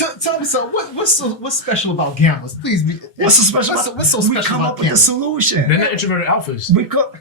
tell me so. What's special about gammas? Please be. What's so special? What's so special we come about up with the gammas? solution. They're not introverted alphas. We co-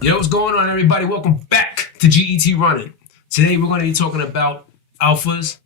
Yo, what's going on, everybody? Welcome back to GET Running. Today we're going to be talking about alphas,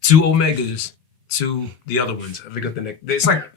two omegas, to the other ones. I forgot the next. It's like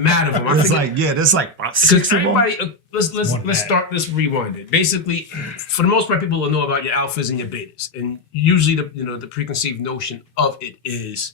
mad of them. It's like there's like about 6 because of them. everybody. Let's rewind it. Basically, for the most part, people will know about your alphas and your betas, and usually the preconceived notion of it is,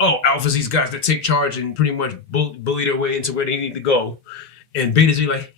oh, alphas, these guys that take charge and pretty much bully their way into where they need to go, and betas be like.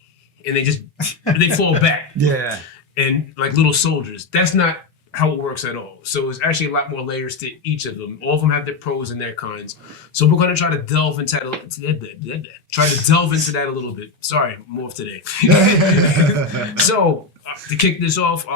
And they fall back. Yeah. And like little soldiers. That's not how it works at all. So it's actually a lot more layers to each of them. All of them have their pros and their cons. So we're going to try to delve into that a little bit. Sorry, more of today. So to kick this off,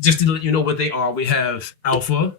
just to let you know what they are, we have alpha,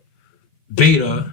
beta,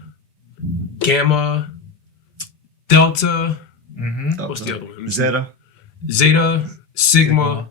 gamma, delta. What's the other one? Zeta, Sigma.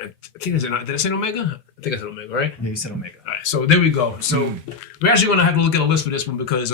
I think did I say omega? I think I said omega, right? Yeah, you said omega. All right, so there we go. So we're actually going to have to look at a list for this one because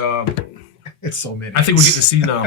It's so many. I think we're getting to see now.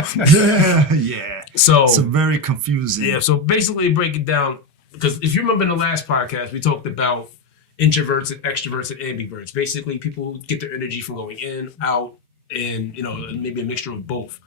Yeah. So it's very confusing. Yeah. So basically, break it down because if you remember in the last podcast, we talked about introverts and extroverts and ambiverts. Basically, people who get their energy from going in, out, and maybe a mixture of both.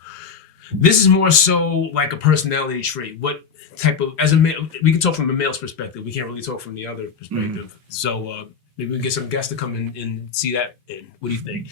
This is more so like a personality trait. What type of, as a male, we can talk from a male's perspective. We can't really talk from the other perspective. So maybe we can get some guests to come in and see that. And what do you think?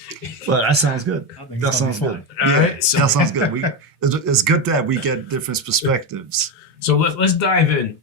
Well, that sounds good. That sounds good. All right, so that sounds good. It's good that we get different perspectives. So let's dive in.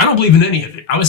I don't believe in any of it. I'm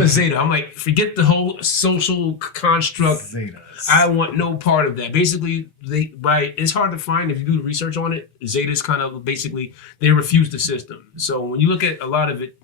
a Zeta. I'm like, forget the whole social construct. Zetas. I want no part of that. Basically, it's hard to find if you do the research on it. Zetas kind of basically they refuse the system. So when you look at a lot of it,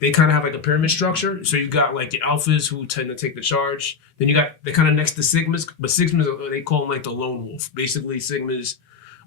they kind of have like a pyramid structure. So you got like the alphas who tend to take the charge. Then they're kind of next to sigmas, but sigmas they call them like the lone wolf. Basically, sigmas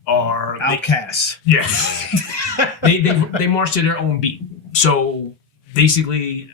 are outcasts. Yeah, they march to their own beat. So basically,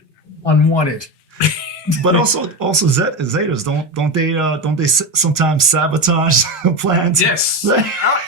unwanted. But also Zetas don't they sometimes sabotage plans? Yes.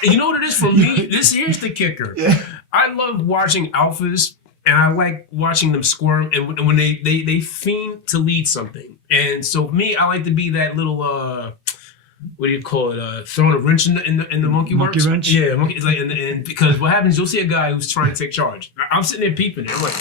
You know what it is for me? Here's the kicker. Yeah. I love watching alphas and I like watching them squirm and when they fiend to lead something. And so for me, I like to be that little what do you call it? Throwing a wrench in the monkey works. Monkey wrench? Yeah, monkey. It's like and because what happens, you'll see a guy who's trying to take charge. I'm sitting there peeping it. I'm like,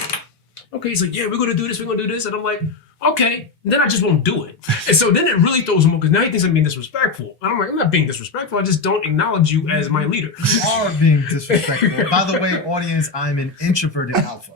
okay, he's like, yeah, we're gonna do this, and I'm like, okay, and then I just won't do it. And so then it really throws him off because now he thinks I'm being disrespectful. And I'm like, I'm not being disrespectful, I just don't acknowledge you as my leader. You are being disrespectful. By the way, audience, I'm an introverted alpha.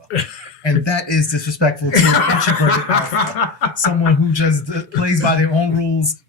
And that is disrespectful to an introverted alpha. Someone who just plays by their own rules,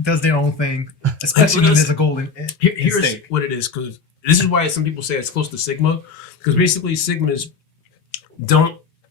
does their own thing, especially when there's a goal in Here's stake. what it is, because this is why some people say it's close to Sigma, because basically Sigmas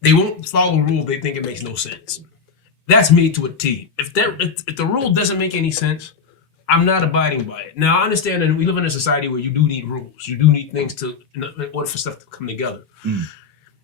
they won't follow a rule they think it makes no sense. That's me to a T. If the rule doesn't make any sense, I'm not abiding by it. Now I understand that we live in a society where you do need rules. You do need things in order for stuff to come together.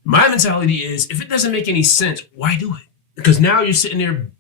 My mentality is if it doesn't make any sense, why do it? Because now you're sitting there,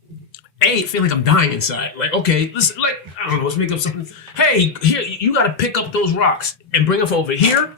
I feel like I'm dying inside. Like, okay, listen, like, I don't know, let's make up something. Hey, here, you gotta pick up those rocks and bring them over here,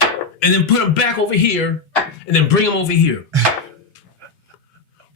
and then put them back over here, and then bring them over here.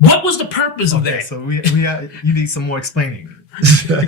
What was the purpose of that? So you need some more explaining. By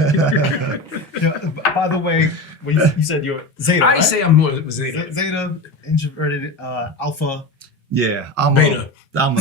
the way, when you said you're Zeta, I right? say I'm more Zeta. Zeta, introverted, alpha. Yeah, I'm Beta. No,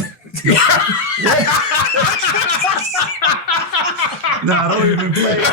I don't even play.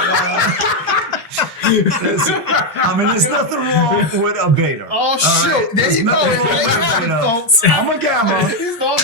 There's nothing wrong with a beta. Oh shit! Right? There you go. I'm a gamma.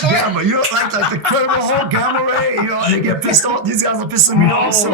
Gamma, you like the Incredible Hulk, gamma ray. They get pissed off. These guys are pissing me off. So.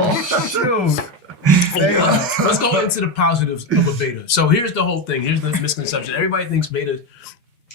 Let's go into the positives of a beta. So here's the whole thing. Here's the misconception. Everybody thinks betas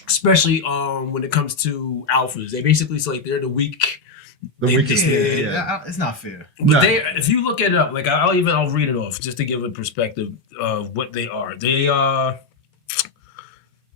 especially when it comes to alphas. They basically say like they're the weak. The weakest thing. It's not fair. But if you look it up, like I'll read it off just to give a perspective of what they are. They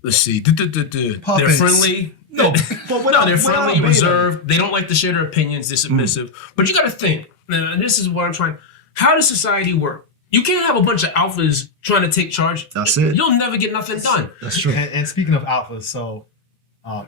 let's see, they're Puppets. friendly. No, but without, They're friendly, without reserved. They don't like to share their opinions. They're submissive. But you got to think, and this is what I'm trying. How does society work? You can't have a bunch of alphas trying to take charge. That's it. You'll never get nothing done. That's true. And speaking of alphas, so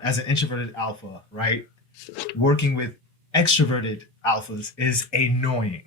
as an introverted alpha, right, working with extroverted alphas is annoying.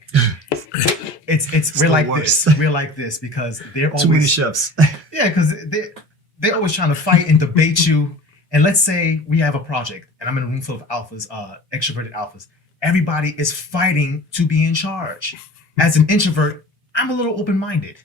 We're the like worst. this. We're like this because they're Too many always chefs. yeah, because they're always trying to fight and debate you. And let's say we have a project, and I'm in a room full of alphas, extroverted alphas. Everybody is fighting to be in charge. As an introvert, I'm a little open-minded,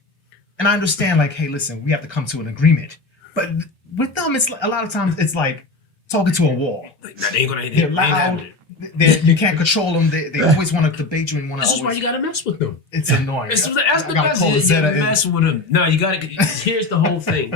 and I understand. Like, hey, listen, we have to come to an agreement. But with them, it's a lot of times it's like talking to a wall. Like, nah, they ain't gonna. They're loud. You can't control them. They always want to debate you and want to. This is why you gotta mess with them. It's annoying. That's the I gotta best. call You Zeta gotta in. mess with them. No, you gotta. Here's the whole thing.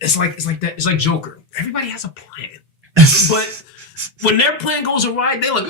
It's like that. It's like Joker. Everybody has a plan, but when their plan goes awry, they're like.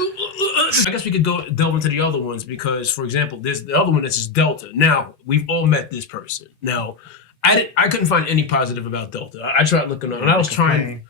I guess we could delve into the other ones because, for example, there's the other one that's just Delta. Now we've all met this person. Now, I couldn't find any positive about Delta. I tried looking up, and I was trying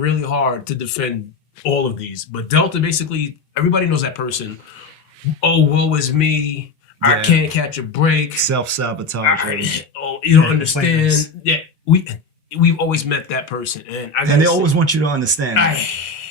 really hard to defend all of these. But Delta, basically, everybody knows that person. Oh, woe is me. I can't catch a break. Self-sabotage. Oh, you don't understand. Yeah, we've always met that person, and they always want you to understand.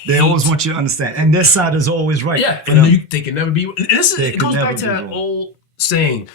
They always want you to understand, and their side is always right. Yeah, for and them. they can never be. It goes back to that wrong. old saying.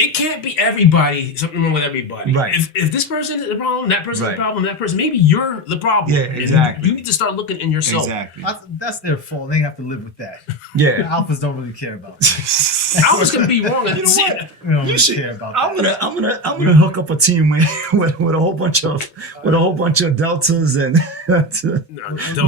It can't be everybody. Something wrong with everybody. Right. If this person is the problem, that person is Right. the problem, that person, maybe you're the problem. Yeah, And exactly. you need to start looking in yourself. Exactly. That's their fault. They have to live with that. The Yeah. alphas don't really care about that. I was gonna be wrong. You know what? They don't You really should. care about I'm that. gonna hook up a team with a whole bunch of deltas and Don't-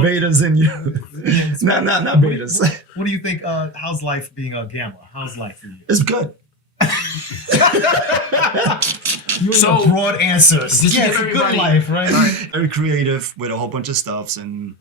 betas and you. Not betas. What do you think? How's life being a gamma? How's life for you? It's good. So- broad answers. Just Yeah, give it's a good everybody- life, right? Very creative with a whole bunch of stuffs and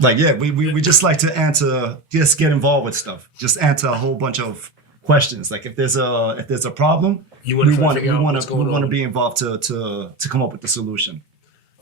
like we just like to just get involved with stuff. Just answer a whole bunch of questions. Like if there's a problem, You we wanna figure out want what's going to on. be involved to come up with the solution.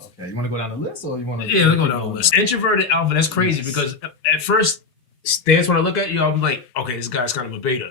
Okay, you want to go down the list, or you want to? Yeah, let's go down the list. Introverted alpha, that's crazy because at first stance when I look at you, I'm like, okay, this guy's kind of a beta.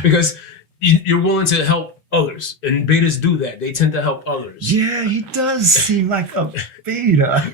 Because you're willing to help others. And betas do that. They tend to help others. Yeah, he does seem like a beta.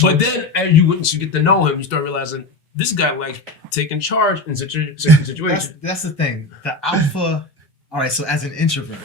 But then once you get to know him, you start realizing this guy likes taking charge in certain situations. That's the thing. The alpha. All right, so as an introvert,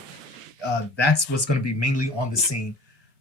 that's what's going to be mainly on the scene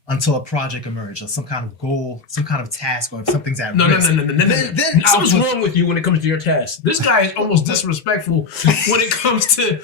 until a project emerges, or some kind of goal, some kind of task, or if something's at No. risk. Then something's wrong with you when it comes to your task. This guy is almost disrespectful when it comes to,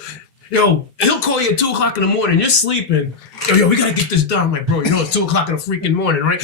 he'll call you at 2:00 in the morning. You're sleeping. Yo, we gotta get this done. I'm like, bro, it's 2:00 in the freaking morning, right?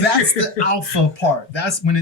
That's the alpha part. That's when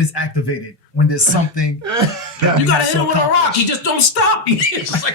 it's activated. When there's something. You gotta hit him with a rock. He just don't stop. He's just like,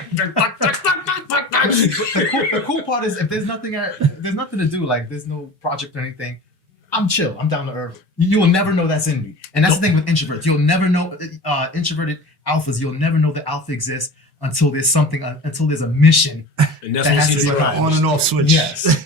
The cool part is if there's nothing to do, like there's no project or anything, I'm chill. I'm down to earth. You will never know that's in me. And that's the thing with introverts. You'll never know introverted alphas. You'll never know that alpha exists until there's something. Until there's a mission. And that's That when has you to see be the right. problem. On and off switch. Yes.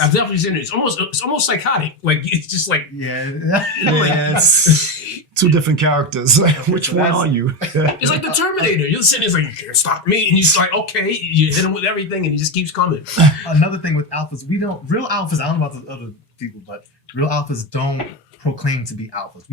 I've definitely seen it. It's almost psychotic. Like it's just like Yeah. Yeah, it's two different characters. Which one are you? it's like the Terminator. You're sitting there, it's like you can't stop me, and you're like, okay, you hit him with everything, and he just keeps coming. Another thing with alphas, real alphas. I don't know about the other people, but real alphas don't proclaim to be alphas.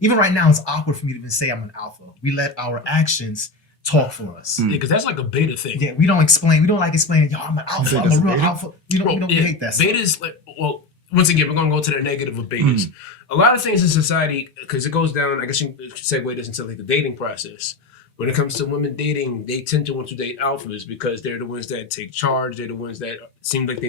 Even right now, it's awkward for me to even say I'm an alpha. We let our actions talk for us. Because that's like a beta thing. Yeah, we don't explain. We don't like explaining. Yo, I'm an alpha. I'm a real beta? alpha. We don't hate that. stuff. Betas, like, well, once again, we're gonna go to the negative of betas. A lot of things in society, because it goes down. I guess you can segue this into like the dating process. When it comes to women dating, they tend to want to date alphas because they're the ones that take charge. They're the ones that seem like they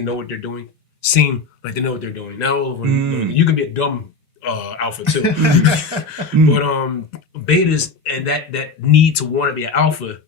know what they're doing. Not all of them. You can be a dumb alpha too. But betas and that need to want to be an alpha,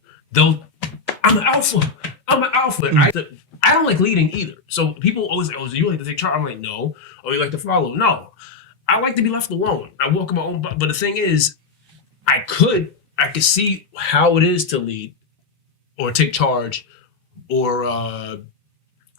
I'm an alpha. I don't like leading either. So people always say, "Oh, do you like to take charge?" I'm like, "No." "Oh, you like to follow?" No. I like to be left alone. I walk in my own. But the thing is, I could see how it is to lead, or take charge, or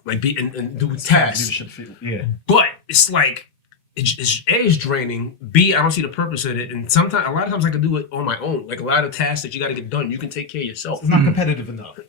like be and do tasks. Leadership field. Yeah. But it's like it's A, is draining. B, I don't see the purpose in it. And a lot of times I can do it on my own. Like a lot of tasks that you got to get done, you can take care of yourself. It's not competitive enough.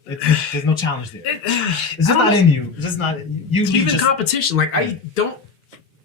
There's no challenge there. It's just not in you. It's just not you. Even competition, like I don't.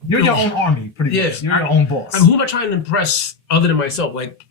You're your own army, pretty much. You're your own boss. I mean, who am I trying to impress other than myself? Like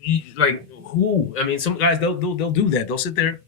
who? I mean, some guys they'll do that. They'll sit there,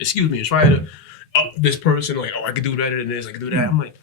excuse me, and try to up this person. Like, oh, I could do better than this. I could do that. I'm like,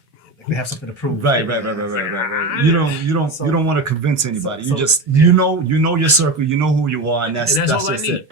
they have something to prove. Right. You don't want to convince anybody. You know your circle. You know who you are, and that's all I just need. it.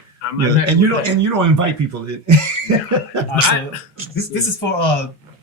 And you don't invite people in. So this is for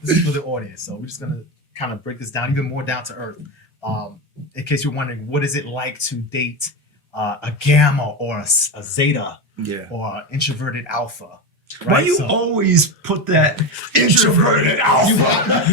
the audience. So we're just gonna kind of break this down even more down to earth. In case you're wondering, what is it like to date a gamma or a zeta or an introverted alpha? Right? Why you always put that introverted alpha?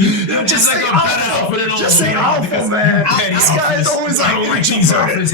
Just say alpha. Just say alpha, man. This guy is always like introverted.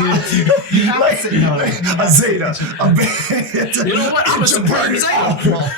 A zeta, a beta. You know what? I'm a supreme zeta.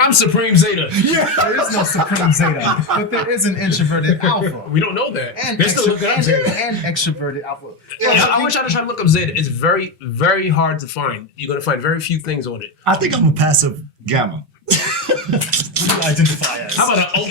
I'm supreme zeta. Yeah, there is no supreme zeta, but there is an introverted alpha. We don't know that. And extroverted alpha. I wish I had tried to look up zeta. It's very, very hard to find. You're gonna find very few things on it. I think I'm a passive gamma. What do you identify as? How about an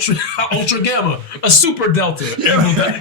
ultra gamma, a super delta,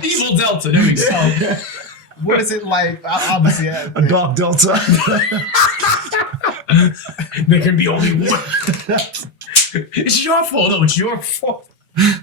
evil delta? There we go. So, what is it like? Obviously, a dark delta. There can be only one. It's your fault. No, it's your fault. You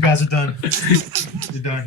guys are done. You're done.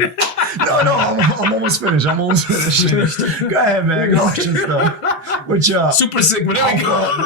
No, I'm almost finished. Go ahead, man. Go with your stuff. With your Super Sigma. There we go.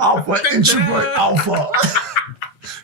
Alpha, introvert, alpha.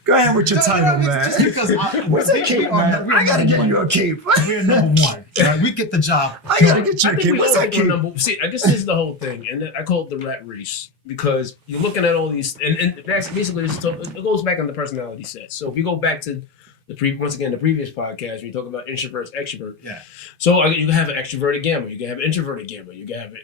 Go ahead with your title, man. Just because where's that cape, man? I gotta get you a cape. We're number one. Right? We get the job. I gotta get you a I think cape. we What's all that go cape? number. See, I guess this is the whole thing, and I call it the rat race because you're looking at all these, and that's basically it goes back on the personality set. So if you go back to the previous podcast, we talk about introverts, extroverts. Yeah. So you can have an extroverted gamma, you can have an introverted gamma, you can have an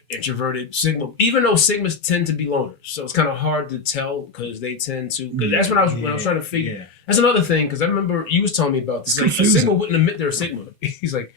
introverted sigma. Even though sigmas tend to be loners, so it's kind of hard to tell because they tend to. Cause that's when I was trying to figure. Yeah. That's another thing because I remember you was telling me about this. Like, a sigma wouldn't admit they're a sigma. He's like.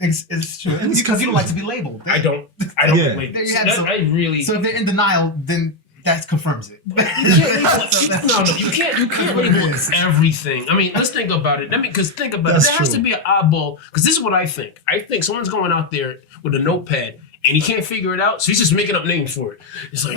It's true. It's because you don't like to be labeled. I don't label. There you have I really. So if they're in denial, then that confirms it. You can't label everything. I mean, let's think about it. Because think about it. There has to be an oddball. Because this is what I think. I think someone's going out there with a notepad and he can't figure it out, so he's just making up names for it. It's like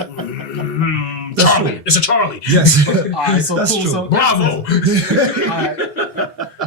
Charlie. It's a Charlie. Yes. All right, so that's cool. true. So, Bravo.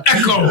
Echo. All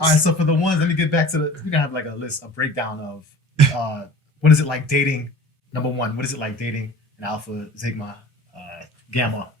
right, so for the ones, let me get back to we're gonna have like a breakdown of what is it like dating. Number one, what is it like dating an alpha, sigma, gamma,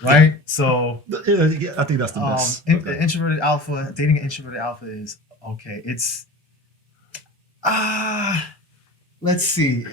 right? So yeah, I think that's the best. Introverted alpha, dating an introverted alpha is okay. It's let's see.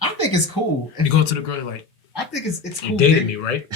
I think it's cool. You go to the girl, you're like, I think it's cool. you're dating me, right?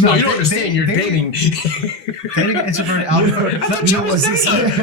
No, you don't understand. You're dating. Dating an introverted alpha.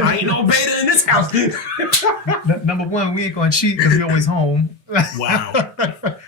I ain't no beta in this house. Number one, we ain't gonna cheat because we always home. Wow,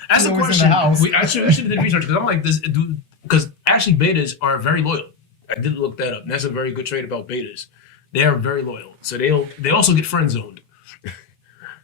that's a Always question. in the house. We should have did research because I'm like this, dude. Because actually, betas are very loyal. I did look that up. And that's a very good trait about betas. They are very loyal. So they also get friend zoned.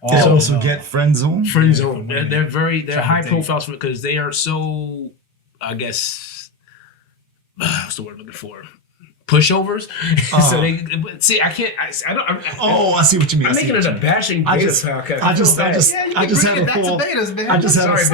They also get friend zone. Friend zone. They're high profiles because they are so. I guess what's the word I'm looking for? Pushovers. So they see. I can't. I don't. I see what you mean. I'm making it a bashing beta podcast. I just had a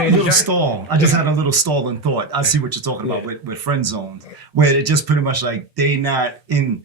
little stall. I just had a little stall in thought. I see what you're talking about with friend zones, where they're just pretty much like they not in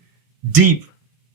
deep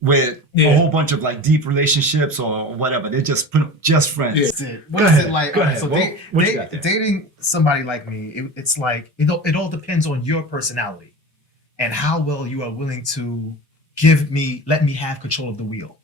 with a whole bunch of like deep relationships or whatever. They're just friends. Yeah. What is it like? So dating somebody like me, it's like it all depends on your personality and how well you are willing to let me have control of the wheel.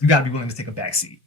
You got to be willing to take a back seat.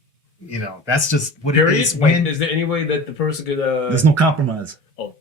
That's just what it is. Is there any way that the person could? There's no compromise. Oh,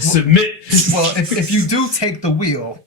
Submit. Well, if you do take the wheel,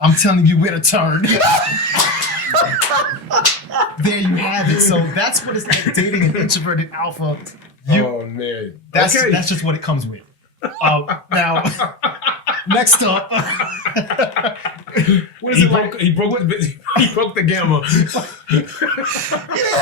I'm telling you where to turn. There you have it. So that's what it's like dating an introverted alpha. Oh man, That's okay. that's just what it comes with. Now, next up, what is He it like? he broke the gamma. Yeah,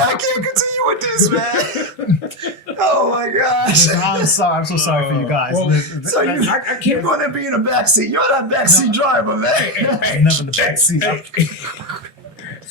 I can't continue with this, man. Oh my gosh. I'm sorry. I'm so sorry for you guys. Well, So I you're can't. gonna be in the backseat. You're not backseat driver, man. Never in the back seat.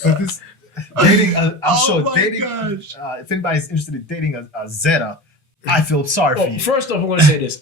But this dating, I'm Oh sure my dating. gosh. If anybody's interested in dating a Zeta, I feel sorry for Oh, you. first off, I'm going to say this.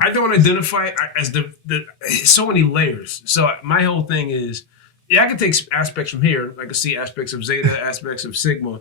I don't identify as the so many layers. So my whole thing is, yeah, I can take aspects from here. I can see aspects of Zeta, aspects of Sigma.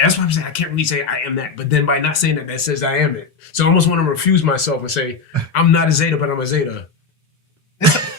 That's why I'm saying I can't really say I am that. But then by not saying that, that says I am it. So I almost want to refuse myself and say I'm not a Zeta, but I'm a Zeta.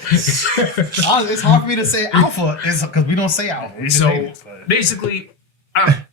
It's hard for me to say alpha, because we don't say alpha. We just So hate it, but- basically,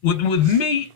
with me,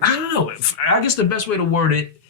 I don't know. I guess the best way to word it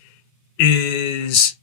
is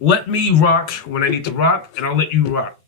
let me rock when I need to rock, and I'll let you rock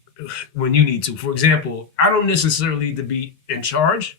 when you need to. For example, I don't necessarily need to be in charge,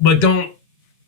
but don't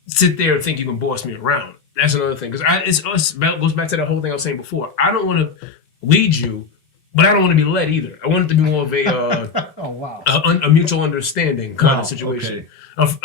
sit there and think you can boss me around. That's another thing, because it goes back to that whole thing I was saying before. I don't want to lead you, but I don't want to be led either. I want it to be more of a oh wow. a mutual understanding kind Wow, of situation, okay.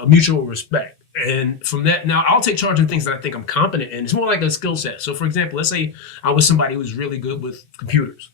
a mutual respect. And from that, now I'll take charge of things that I think I'm competent in. It's more like a skill set. So, for example, let's say I was somebody who's really good with computers.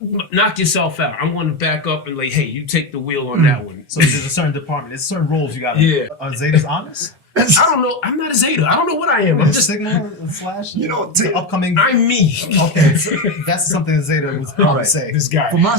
Knock yourself out. I'm going to back up and like, hey, you take the wheel on that one. So there's a certain department, there's certain roles you got. Yeah. Zeta's honest. I don't know. I'm not a Zeta. I don't know what I am. I'm Just just, Sigma slash. You know, the upcoming. I'm me. Okay, so that's something that Zeta was All probably right. say. This guy. From my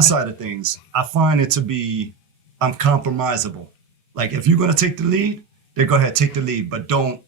side of things, I find it to be uncompromisable. Like if you're gonna take the lead, then go ahead, take the lead, but don't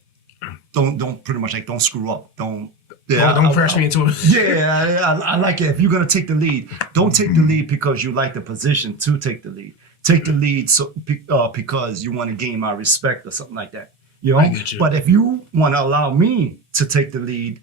pretty much like don't screw up. Don't press me into it. Yeah, I like it. If you're gonna take the lead, don't take the lead because you like the position to take the lead. Take the lead because you want to gain my respect or something like that. You know. I get you. But if you want to allow me to take the lead,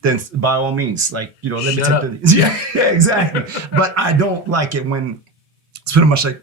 then by all means, like let me Shut take up. the lead. Yeah, exactly. But I don't like it when it's pretty much like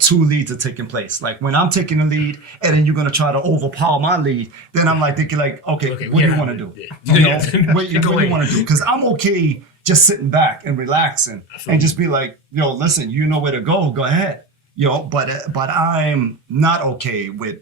two leads are taking place. Like when I'm taking the lead and then you're gonna try to overpower my lead, then I'm like thinking like, okay, what do you want to do? Yeah. You know, Yeah. what do you want to do? Because I'm okay just sitting back and relaxing and just be like, listen, you know where to go ahead. But I'm not okay with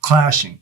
clashing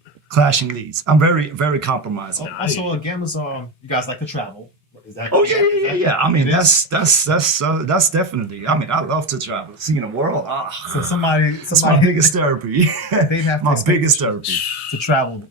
leads. I'm very, very compromising. Also, gammas are you guys like to travel. Is that? Oh yeah. I mean, It is? that's definitely. I mean, I love to travel, seeing the world. So somebody It's my biggest therapy. they'd have to My expect biggest therapy. to travel.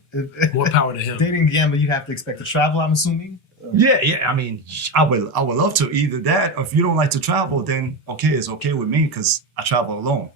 More power to him. Dating gamma, you'd have to expect to travel. I'm assuming. Yeah. I mean, I would love to. Either that, or if you don't like to travel, then okay, it's okay with me because I travel alone.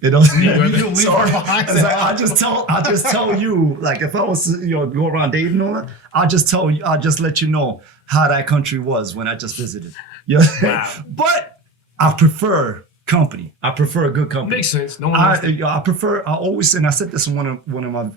It doesn't. You leave So, her behind. it's like, I just tell you, like if I was to, go around dating and all that, I'll just let you know how that country was when I just visited. Yeah. Wow. But I prefer company. I prefer a good company. Makes sense. No one wants to. I always, and I said this in one of my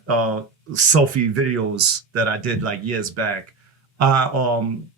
selfie videos that I did like years back.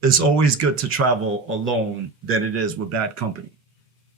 It's always good to travel alone than it is with bad company.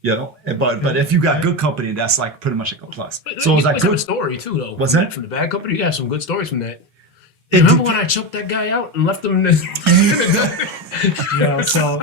But if you got good company, that's like pretty much like a plus. But So you it's like always have a good. story too, though. What's From that? From the bad company, you have some good stories from that. It Remember dep- when I choked that guy out and left him in the So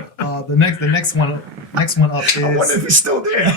the next one up I wonder if is he's still there.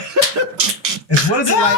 what is it like?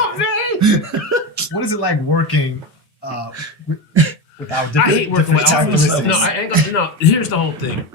What is it like working with our different, I hate working with different alphas. characteristics? No, I ain't gonna. No, here's the whole thing.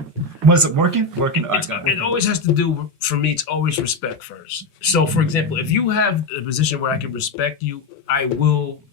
Was it working? Working. All It's, right. it always has to do, for me, it's always respect first. So, for example, if you have a position where I can respect you, I will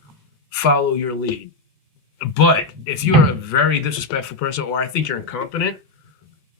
follow your lead. But if you're a very disrespectful person or I think you're incompetent,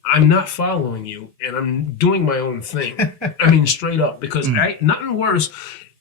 I'm not following you and I'm doing my own thing. I mean, straight up, because nothing worse.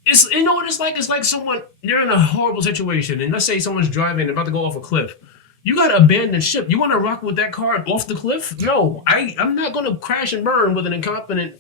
It's what it's like. It's like someone, you're in a horrible situation, and let's say someone's driving about to go off a cliff. You gotta abandon ship. You want to rock with that car off the cliff? No, I'm not gonna crash and burn with an incompetent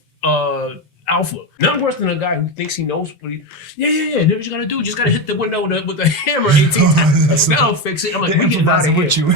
alpha. Not worse than a guy who thinks he knows, but yeah. What you gotta do? Just gotta hit the window with the hammer 18 times. That'll fix it. I'm like, we get out of here. with you.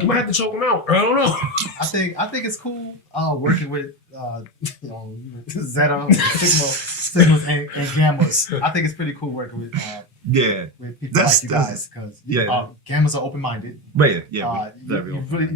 You might have to choke him out. I don't know. I think it's cool working with Zeta, Sigmas, and Gammas. I think it's pretty cool working with people like you guys because Gammas are open minded. Right. You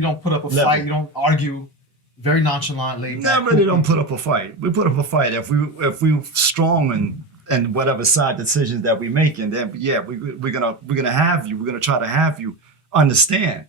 don't put up a fight. You don't argue. Very nonchalantly. Don't put up a fight. We put up a fight if we strong and whatever side decisions that we make, and then we're gonna have you. We're gonna try to have you understand.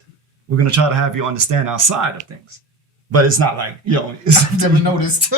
We're gonna try to have you understand our side of things. But it's not like I've never noticed.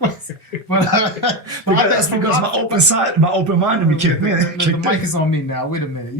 That's because my open mind to be kicked in. The mic is on me now. Wait a minute.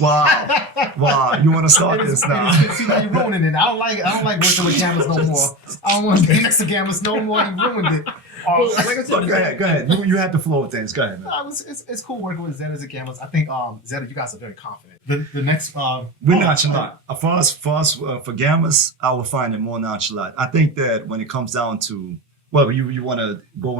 Wow. You want to start this now? See, now you're ruining it. I don't like working with Gammas no more. I don't want to be next to Gammas no more. You ruined it. Like I said, go ahead. You had the flow of things. Go ahead. No, it's cool working with Zetas and Gammas. I think Zeta, you guys are very confident. The next we're nonchalant. For Gammas, I will find it more nonchalant. I think that when it comes down to you want to go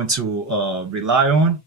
into rely on.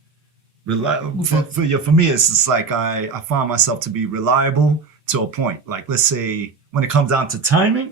For me, it's just like I find myself to be reliable to a point. Like, let's say when it comes down to timing,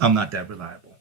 I'm not that reliable.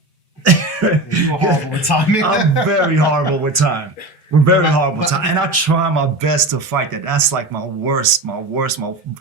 You're horrible with timing. I'm very horrible with time. We're very horrible with time. And I try my best to fight that. That's like my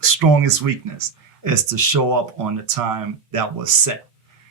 strongest weakness is to show up on the time that was set.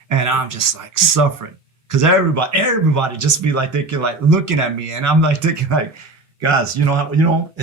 And I'm just like suffering. Because everybody just be like thinking, like looking at me, and I'm like thinking, like, guys, it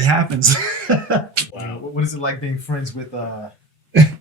happens. Wow. What is it like being friends with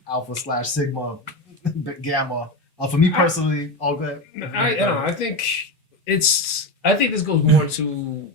Alpha/Sigma, Gamma? For me personally, all good. I think this goes more to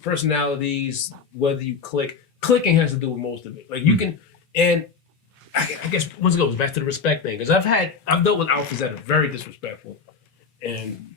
personalities. Whether you clicking has to do with most of it. Like you can, and I guess once it goes back to the respect thing, because I've dealt with alphas that are very disrespectful. And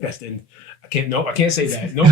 that's the I can't say that. Nope.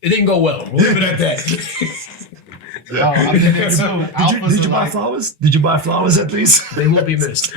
It didn't go well. We'll leave it at that. I've been there too. Did you buy flowers? Did you buy flowers at least? They won't be missed.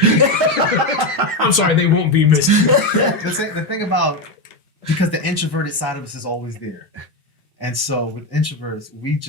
I'm sorry, they won't be missed. The thing about, because the introverted side of us is always there. And so with introverts, we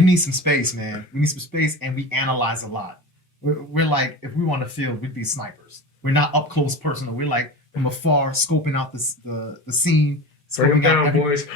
need some space, man. We need some space, and we analyze a lot. We're like, if we were on the field, we'd be snipers. We're not up close personal. We're like from afar scoping out the scene. Bring them down, boys.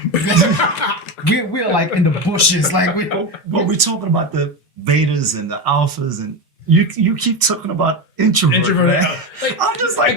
we're like in the bushes. Like we're talking about the betas and the alphas, and you keep talking about introverted. Like, I'm just like,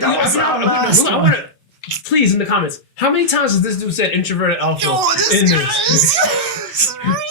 please, in the comments, how many times has this dude said introverted alpha in this?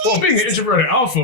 Well, being an introverted alpha,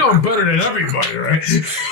I'm better than everybody, right?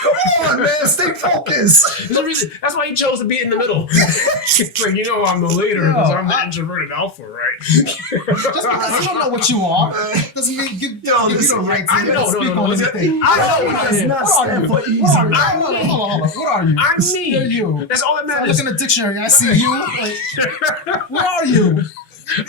Come on, man, stay focused. There's a reason. That's why he chose to be in the middle. It's like, I'm the leader because I'm the introverted alpha, right? Just because you don't know what you are doesn't mean you don't right to speak on anything. I know it's not stand for easy. Hold on. What are you? I'm me. You're you. That's all that I matters. look in the dictionary. I see you. Like, where are you?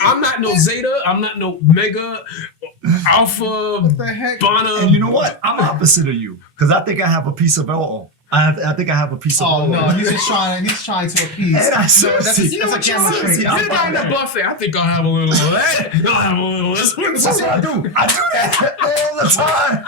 I'm not no Zeta. I'm not no Mega, Alpha, What the heck? Bana. And you know what? I'm opposite of you because I think I have a piece of all. I think I have a piece of all. Oh no, he's trying to appease. And That's a camera trait. You're the guy in the buffet. I think I'll have a little of that. I'll have a little of this. That's what I do. I do that all the time.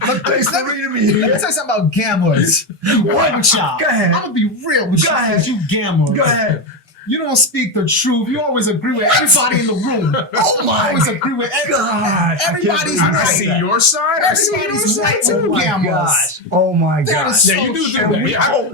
But thanks for reading me. Let me tell you something about gammas. What? With y'all. Go ahead. I'm gonna be real with Go ahead. you gammas. Go ahead. You don't speak the truth. You always agree with everybody in the room. Oh my always agree with God. everybody's I right. see your side. I see your Everybody's side right too. to gammas. Oh my That God. is Yeah, so you do true. that. Yeah,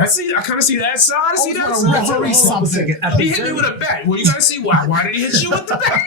I see. I kind of see that side. I see that Always wanna side. referee something. He hit me with a bat. Well, you gotta see why. Why did he hit you with the bat?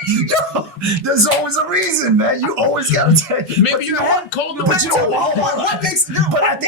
There's always a reason, man. You always gotta take. Maybe you have cold. But you know what makes? But at the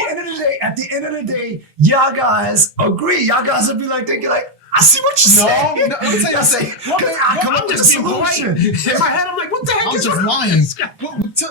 end of the day, y'all guys agree. Y'all guys will be like thinking like, I see what you're saying. No, I'm saying, I come up with a just being polite. solution. In my head, I'm like, what the heck I'm is just wrong? lying.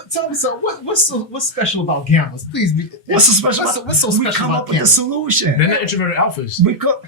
Tell me so. What's special about gammas? Please be. What's so special? What's so We special come about up with the gammas? solution. They're not introverted alphas. We co-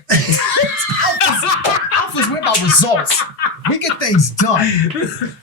Alphas, we're about results. We get things done.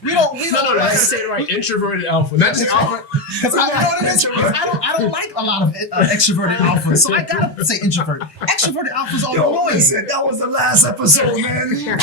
We don't. No, I gotta say it right. Introverted alpha, not just alpha. Because I know what it is. I don't like a lot of extroverted alphas, so I gotta say introvert. Extroverted alphas are annoying. Listen, that was the last episode, man. Anyway,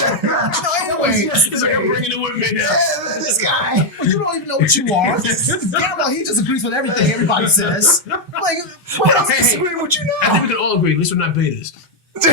It's like I'm bringing it with me now. Yeah, man, this guy. well, you don't even know what you are. Gamma, he just agrees with everything everybody says. Like, what else? Hey, Disagree with you I now. think we can all agree. At least we're not betas. All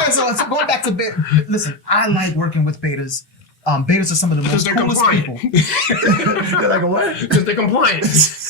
right, so going back to beta. Listen, I like working with betas. Betas are some of the most Because they're coolest compliant. people. They're like, what? Because they're compliant.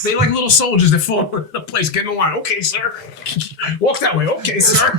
They like little soldiers that fall in a place, get in the line. Okay, sir. Walk that way. Okay, sir.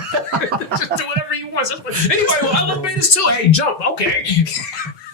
Just do whatever you want. Anyway, well, I love betas too. Hey, jump. Okay.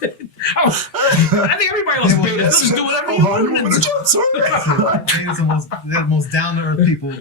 I think everybody loves betas. They'll just do whatever you want them to do. Betas are they're the most down to earth people,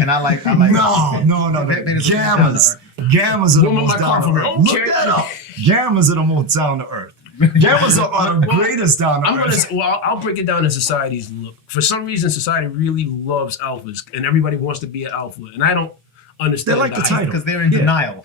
and I like. No. Betas are Gammas. Gammas are the Woman most my car down to for me. earth. Okay. Look that up. Gammas are the most down to earth. Gammas are the greatest down to earth. I'll break it down in society's look. For some reason, society really loves alphas, and everybody wants to be an alpha, and I don't understand. They like the that. title. because they're in denial.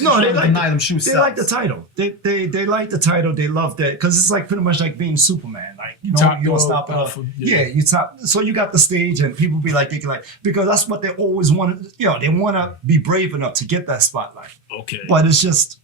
No, they like deny them shoe They like the title. They like the title. They love that because it's like pretty much like being Superman. Like Top you're dog, stop it up. alpha, Yeah, you top. So you got the stage, and people be like, they can like because that's what they always want. They want to be brave enough to get that spotlight. Okay. But it's just,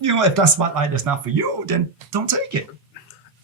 if that spotlight is not for you, then don't take it.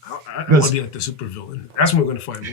I want to be like the supervillain. That's what we're going to find.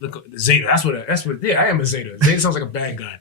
Look, Zeta. That's what. Yeah, I am a Zeta. Zeta sounds like a bad guy.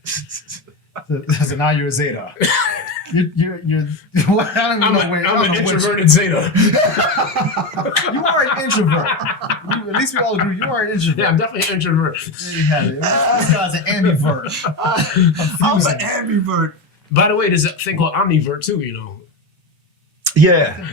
So now you're a Zeta. You're I don't even know where. I'm an introverted Zeta. You are an introvert. At least we all agree you are an introvert. Yeah, I'm definitely an introvert. There you have it. This guy's an ambivert. I'm an ambivert. By the way, there's a thing called omnivert too. Yeah,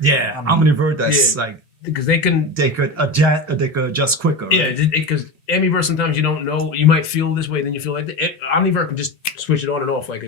yeah. I'm an invert. That's like because they could adjust quicker. Yeah, Right? because ambivert sometimes you don't know. You might feel this way, then you feel like that. Omnivert can just switch it on and off like.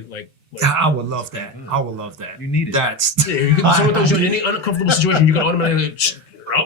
I would love that. I would love that. You need it. That's Yeah, someone throws you in any uncomfortable situation, you can automatically.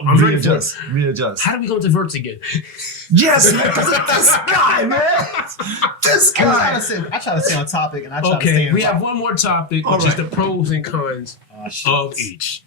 I'm ready for it. Readjust. How do we go into verts again? Yes, man. This guy, man. This guy. I try to stay on topic, and I try to stay Okay, in we have one more topic, which is the pros and cons of each.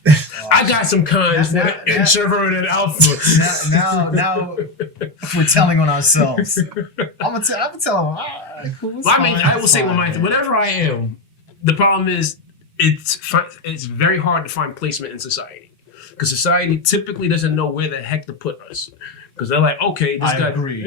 I got some cons for the introverted alpha. Now we're telling on ourselves. I'm gonna tell them. I will say whatever I am. The problem is it's very hard to find placement in society because society typically doesn't know where the heck to put us because they're like, okay, this guy. I agree.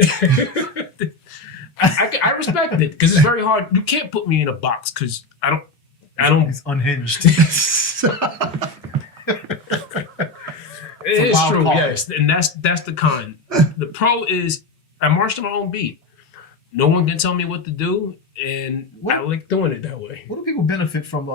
I respect it because it's very hard. You can't put me in a box because I don't. He's unhinged. It is true, card. yes, and that's the con. The pro is I march to my own beat. No one can tell me what to do, and I like doing it that way. What do people benefit from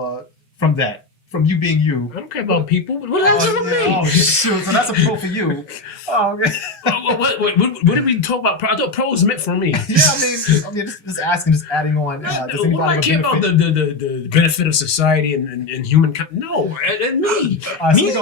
that? From you being you? I don't care about people. What else about me? Oh, shoot. So that's a pro for you. Oh, okay. What did we talk about? I thought pros meant for me. Yeah, I mean, just asking, just adding on. Does What do I care about the benefit of society and humankind? No, and me. Me.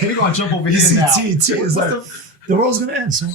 We're gonna jump over here now. T is like the world's gonna end. So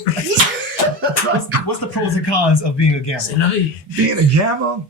what's the pros and cons of being a gamma? being a gamma.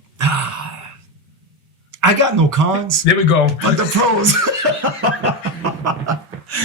I got no cons. There we go. But the pros.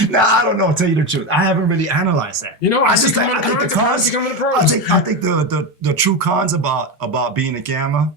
Now I don't know. Tell you the truth, I haven't really analyzed that. I think the cons. I think the true cons about being a gamma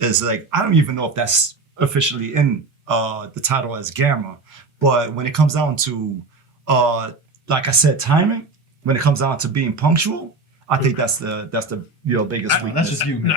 is like I don't even know if that's officially in the title as gamma, but when it comes down to like I said, timing. When it comes down to being punctual, I think that's the biggest weakness. That's just you. Man.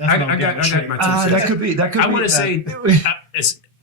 I got my 2 cents. That could I be. want to say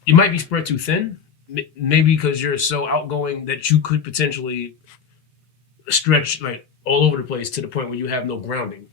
you might be spread too thin. Maybe because you're so outgoing that you could potentially stretch like all over the place to the point where you have no grounding.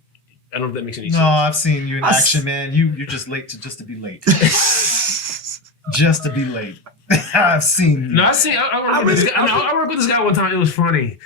I don't know if that makes any sense. No, I've seen you in action, man. You're just late just to be late. Just to be late. I've seen you. No, I worked with this guy one time. It was funny.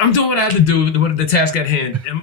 I'm doing what I had to do with the task at hand, and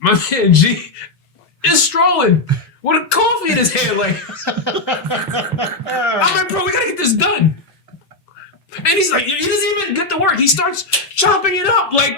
my man G is strolling with a coffee in his hand. Like, I'm like, bro, we gotta get this done. And he's like, he doesn't even get to work. He starts chopping it up. Like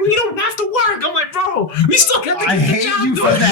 we don't have to work. I'm like, bro, we still got to get the job done. I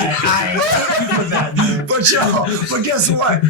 hate you for that, man. But guess what?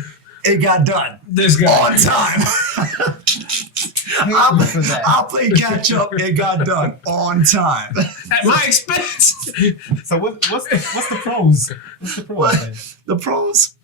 it got done. This guy. On time. I'll play catch up. It got done on time. At my expense. So what's the pros? What's the pros? Man? The pros,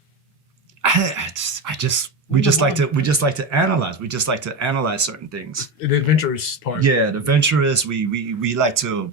we just like to analyze. We just like to analyze certain things. The adventurous part. Yeah, the adventurous. We like to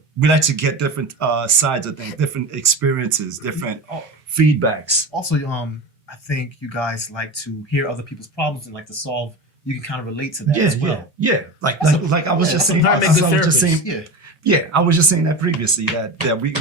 get different sides of things, different experiences, different feedbacks. Also, I think you guys like to hear other people's problems and like to solve. You can kind of relate to that as well. Yeah. Like I was just saying. Sometimes make good therapists. Yeah, I was just saying that previously that we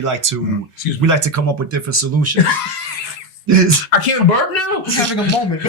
like to we like to come up with different solutions. I can't burp now? I'm having a moment.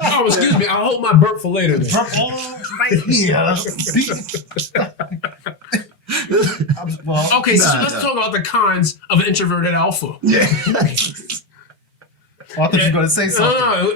Oh, excuse me. I'll hold my burp for later. Then. Burp all right here. Well, Okay, so let's talk about the cons of an introverted alpha. Yeah. I thought you were going to say something. No.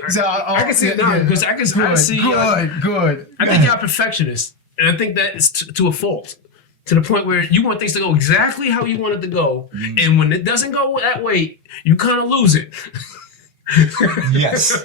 I can see it now because I see. Good. I think you're a perfectionist, and I think that is to a fault. To the point where you want things to go exactly how you want it to go, and when it doesn't go that way, you kind of lose it. Yes.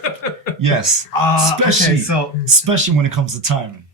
Especially when it comes to timing.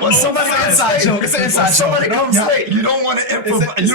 When somebody comes late, you don't want to improvise.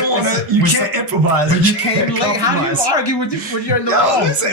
You can't improvise. When you came late, how do you argue when you're in the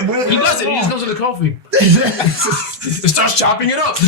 room? He does it. He just goes to the coffee. It starts chopping it up.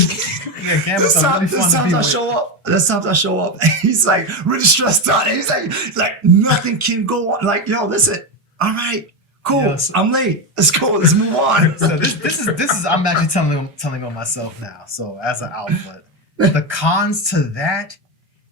Yeah, This times I show up, and he's like really stressed out. And he's like nothing can go on. Like, yo, listen, all right, cool. Yes. I'm late. Let's go. Let's move on. So this is I'm actually telling on myself now. So as an alpha, the cons to that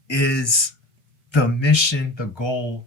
is the mission, the goal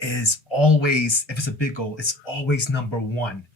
is always, if it's a big goal, it's always number one.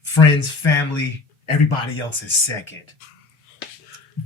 Friends, family, everybody else is second.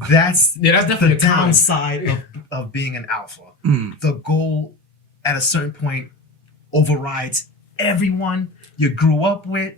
That's definitely the downside of being an alpha. The goal at a certain point overrides everyone you grew up with,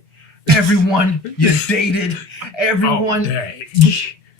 everyone you dated, everyone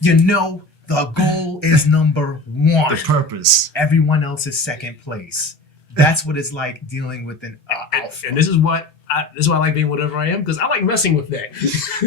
you know. The goal is number one. The purpose. Everyone else is second place. That's what it's like dealing with an alpha. And this is why I like being whatever I am, because I like messing with that.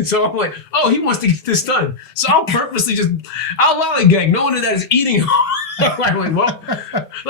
So I'm like, oh, he wants to get this done. So I'll purposely I'll lollygag, knowing that is eating. I'm like, well,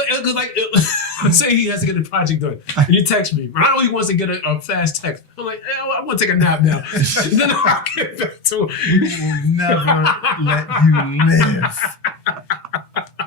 because say he has to get a project done. And you text me. I know he wants to get a fast text. I'm like, I'm going to take a nap now. Then I'll get back to him. We will never let you live.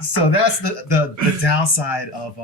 So that's the downside of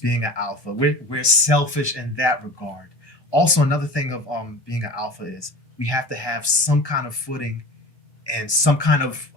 being an alpha. We're selfish in that regard. Also, another thing of being an alpha is we have to have some kind of footing and some kind of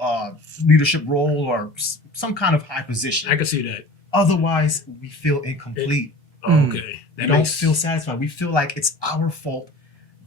leadership role or some kind of high position. I can see that. Otherwise, we feel incomplete. Okay. We don't feel satisfied. We feel like it's our fault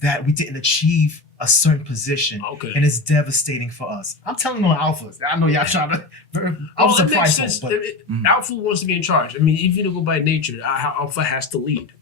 that we didn't achieve a certain position. Okay. And it's devastating for us. I'm telling on alphas. I know y'all trying to... I'm surprised. Alpha wants to be in charge. I mean, even if you go by nature, alpha has to lead.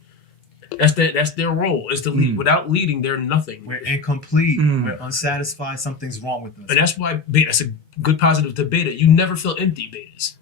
That's their role, is to lead. Without leading, they're nothing. We're incomplete. We're unsatisfied. Something's wrong with us. And that's why that's a good positive to beta. You never feel empty, betas.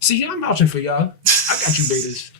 See, I'm vouching for y'all. I got you, betas.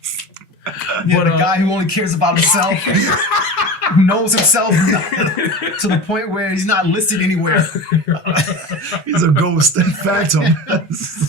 Yeah, the guy who only cares about himself, who knows himself to the point where he's not listed anywhere. He's a ghost, phantom.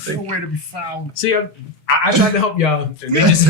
Nowhere to be found. See, I tried to help y'all. And they just,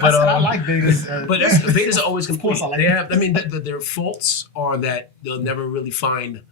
but I like betas. But betas are always complete. Of course I like they have. I mean, their faults are that they'll never really find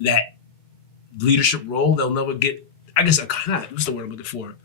that leadership role. They'll never get. I guess what's the word I'm looking for?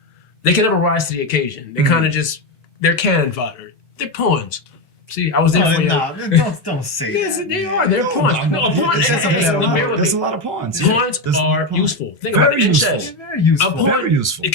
They can never rise to the occasion. They kind of just. They're cannon fodder. They're pawns. See, I was there for you. Don't say yes, that. They are. They're pawns. No, a pawn. There's a lot of pawns. Pawns are useful. Think about it in chess. Very useful. A pawn, very useful. It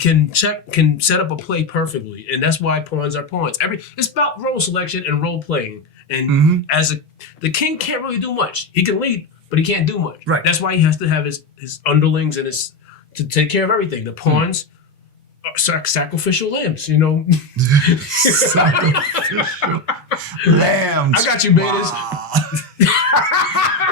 can set up a play perfectly, and that's why pawns are pawns. It's about role selection and role playing. And the king can't really do much. He can lead, but he can't do much. Right. That's why he has to have his underlings and to take care of everything. The pawns. Sacrificial lambs, you know. Sacrificial lambs. I got you, betas.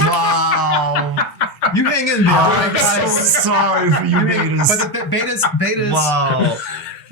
Wow. You hang in there. I'm so sorry for you, betas. But the betas. Wow.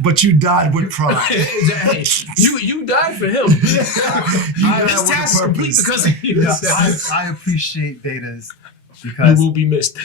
but you died with pride. Hey, you died for him. died His with task is a complete purpose. because of you. I appreciate Betas You because will be missed.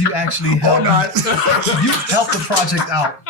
you actually Or helped. not. You helped the project out.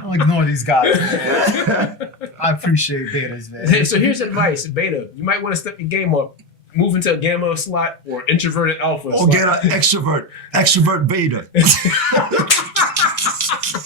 Don't ignore these guys. Man. I appreciate Betas, man. Hey, so here's advice, Beta. You might want to step your game up. Move into a gamma slot or introverted alpha Or slot. get an extrovert beta.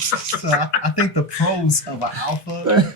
So I think the pros of an alpha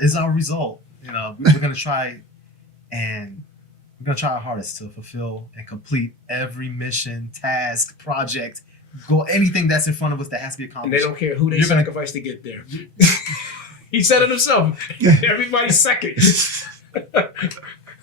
is our result. You know, we're gonna try our hardest to fulfill and complete every mission, task, project, anything that's in front of us that has to be And they accomplished. don't care who they You're gonna- sacrifice to get there. He said it himself. Everybody's second.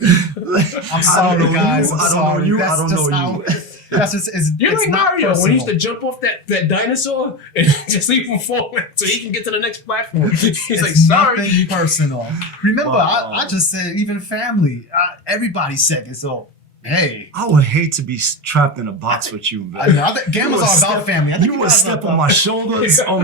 I'm sorry, guys. I'm I don't sorry. know you. That's I don't just know how. you. That's just. You're It's like not Mario when he used to personal. jump off that dinosaur and just leave him fall so he can get to the next platform. He's It's like, sorry. nothing personal. Remember, Wow. I just said even family. Everybody's second. So hey, I would hate to be trapped in a box with you, I man. know. I think gammas are about family. I think You would guys step are on about- my shoulders, on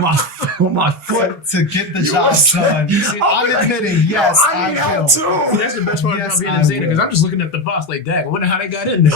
my foot. to get the You job was- done. I'll I'm be like, admitting, yes, I I need help will. too. That's the best part Yes, about being I a Zeta because will. I'm just looking at the box like, dang, I wonder how they got in there.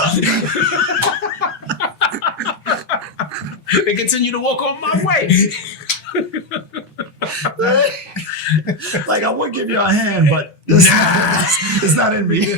They continue to walk on my way. Like I would give you a hand, but it's not in me.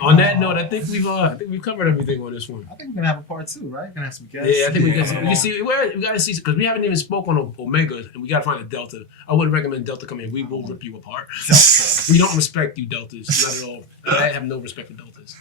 On that note, I think we've covered everything on this one. I think we're gonna have a part 2, right? We're gonna have some guests. Yeah, I think we coming can along. see. We got to see because we haven't even spoke on Omega, and we got to find a Delta. I wouldn't recommend Delta come in. We will rip you apart. Delta. We don't respect you Deltas, not at all. I have no respect for Deltas.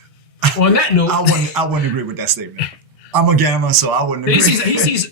On that note, I wouldn't agree with that statement. I'm a gamma, so I wouldn't agree. he sees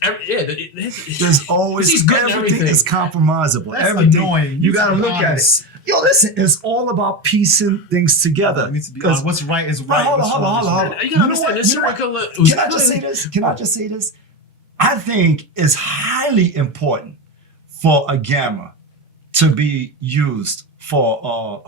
There's always He's good in everything everything. is compromisable. That's Everything. annoying. You gotta Be look at it. honest. Yo, listen, it's all about piecing things together. It needs to be 'Cause- honest. What's right is right. Hold on, what's hold on, wrong is hold on, wrong. hold on. You You can know understand what? this You know what? serial killer. It was Can I just say really- this? Can I just say this? I think it's highly important for a gamma to be used for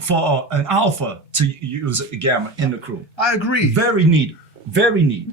an alpha to use a gamma in the crew. I agree. Very neat. Very neat.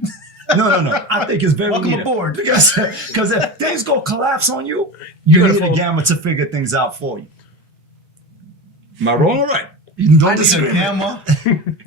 No. I think it's very Welcome neat. aboard. Because if things go collapse on you, you gotta need a follow- gamma to figure things out for you. Am I wrong or right? You don't I need a disagree. gamma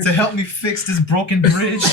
to help me fix this broken bridge.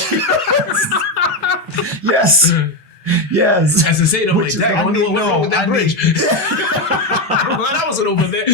Yes. Yes. As I say, I'm like, Which is- dang, I wonder what went wrong with that I bridge. need- I'm glad I wasn't over there.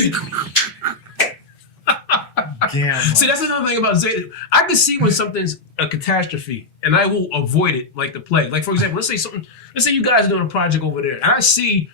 Gamma. See, that's another thing about Zeta. I can see when something's a catastrophe, and I will avoid it like the plague. Like, for example, let's say you guys are doing a project over there, and I see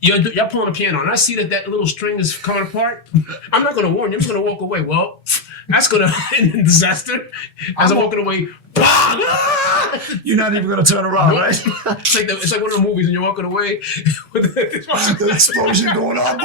y'all pulling a piano, and I see that little string is coming apart. I'm not going to warn you. I'm just going to walk away. Well, that's going to end in disaster. As I'm walking away, bang! You're not even gonna turn around, Nope. right? It's like one of the movies, and you're walking away with The explosion going on.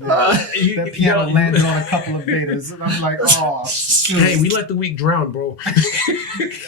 That piano landed on a couple of betas, and I'm like, oh. shoot. Hey, we let the weak drown, bro.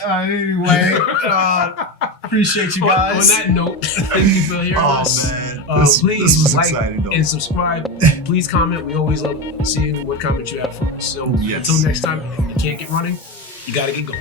Anyway, appreciate you On guys. that note, thank you for hearing Oh us. man, Please this was like exciting though. and subscribe. Please comment. We always love seeing what comments you have for us. So Yes. until next time, if you can't get running, you got to get going.